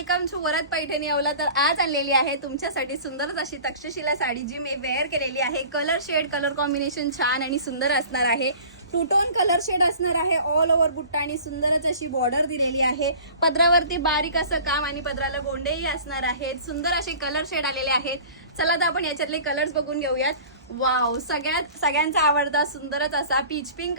Welcome to Varad Paithani अवला. तर आज आणलेली आहे तुमच्यासाठी सुंदरच अशी तक्षशिला साडी जी मी वेअर केलेली आहे. कलर शेड कलर कॉम्बिनेशन छान आणि सुंदर असणार आहे. टू टोन कलर शेड असणार आहे. ऑल ओव्हर बुट्टा आणि सुंदरच अशी बॉर्डर दिलेली आहे. पदरावरती बारीक असं काम आणि पदराला गोंडेही असणार आहेत. सुंदर असे कलर शेड आलेले आहेत. चला तर आपण याच्यातले कलर्स बघून घेऊयात. वाव, सगळ्यांचा आवडता सुंदरच असा peach pink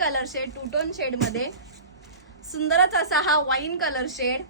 colour shade two tone shade मध्ये. सुंदरच असा हा wine colour shade.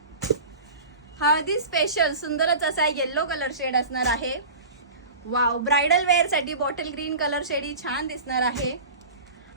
Haldi special सुंदरच असा येलो कलर शेड असणार आहे. वाव, ब्राइडल वेअर साठी बॉटल ग्रीन कलर शेड ही छान दिसणार आहे.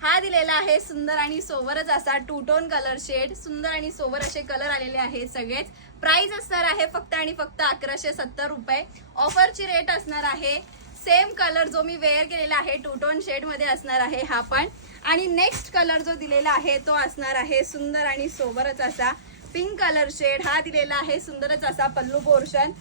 हा दिलेला आहे सुंदर आणि सोवरच असा टू टोन कलर शेड. सुंदर आणि सोवर असे कलर आलेले आहेत सगळेच. प्राइस असणार आहे फक्त आणि फक्त 1170 रुपये. ऑफरची रेट असणार आहे. सेम कलर जो मी वेअर केलेला आहे टू टोन शेड मध्ये असणार आहे हा पण. आणि नेक्स्ट कलर जो दिलेला आहे तो असणार आहे सुंदर आणि सोबरच असा पिंक कलर शेड. हा दिलेला आहे सुंदरच असा पल्लू पोर्शन.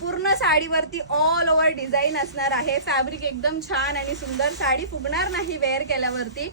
पूर्ण साडीवरती ऑल ओव्हर डिझाईन असणार आहे. फॅब्रिक एकदम छान आणि सुंदर. साडी फुगणार नाही वेअर केल्यावरती.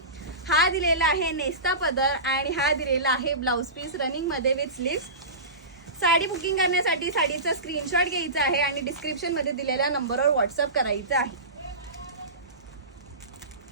हा दिलेला आहे नेस्ता पदर आणि हा दिलेला आहे ब्लाउज पीस रनिंग मध्ये विथ स्लीव्स. साडी बुकिंग करण्यासाठी साडीचा स्क्रीनशॉट घ्यायचा आहे आणि डिस्क्रिप्शन मध्ये दिलेल्या नंबरवर व्हॉट्सअप करायचं आहे.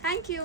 थँक्यू.